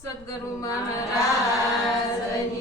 સદગુરુ મહારાજની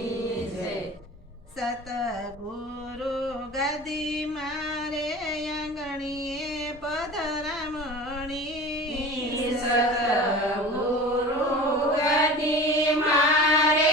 જય. સતગુરુ ગદી મારે આંગણીએ પધરામણી. સદગુરુ ગદી મારે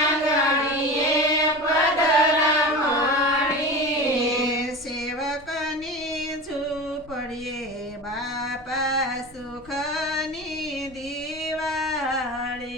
આંગણીએ પધરામણી. સેવકની ઝૂંપડીએ બાપા સુખની દિવાળી.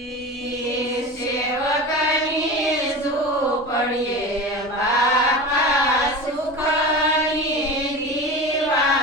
સેવકની ઝૂંપડીએ બાપા સુખની દિવાળી.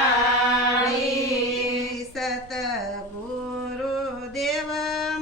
સતગુરુ દેવ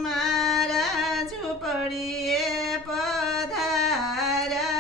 મારા ઝૂંપડીએ પધાર્યા.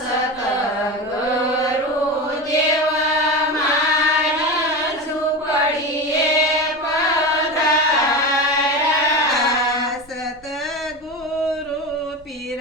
સતગુરુ દેવ મારા ઝૂંપડીએ પધાર્યા. સતગુરુ પીર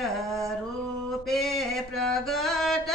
રૂપે પ્રગટ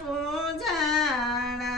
પૂજાણા.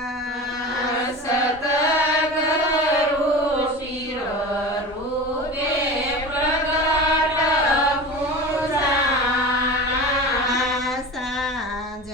સતગુરુ શિર રૂપે પ્રગટ પૂજાણા. સાંજ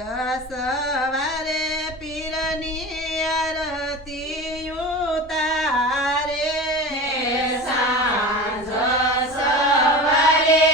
સવારે પીરની આરતી ઉતારે. સાંજ સવારે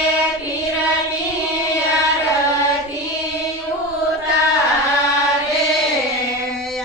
પીરની આરતી ઉતારે.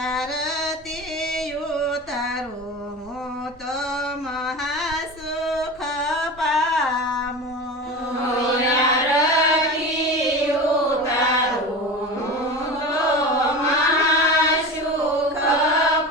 આરતી ઉતારું હું તો મહાસુખ પામું. આરતી ઉતારું તો મહાસુખ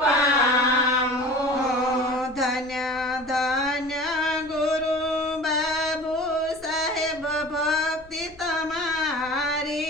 પામું. ધન્ય ધન્ય ગુરુ બાબુ સાહેબ ભક્તિ તમારી.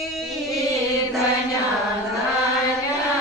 ધન્ય ધન્ય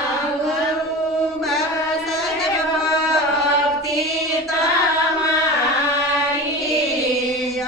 ગુરુ બાબુ સાહેબ ભક્તિ તમારી.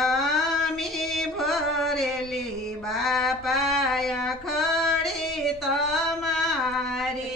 અમી ભરેલી બાપા ખડી તમારી.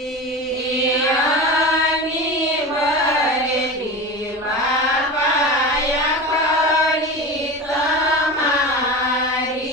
યાની ભરેલી બાપાયા ખડી તમારી.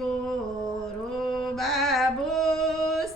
ગુરુ બાબુ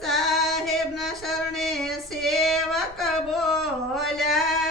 સાહેબના શરણે સેવક બોલ્યા.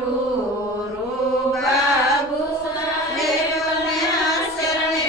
ગુરુ બાબુ સાહેબના શરણે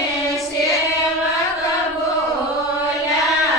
સેવક બોલ્યા.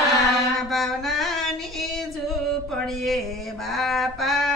ભાવનાની ઝૂંપડીએ બાપા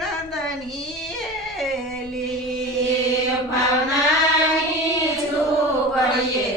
આનંદની હેલી. ભાવનાની ઝૂંપડીએ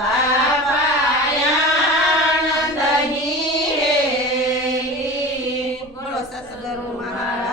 બાપાયા આનંદની હેલી. બોલો સતગુરુ મહારાજ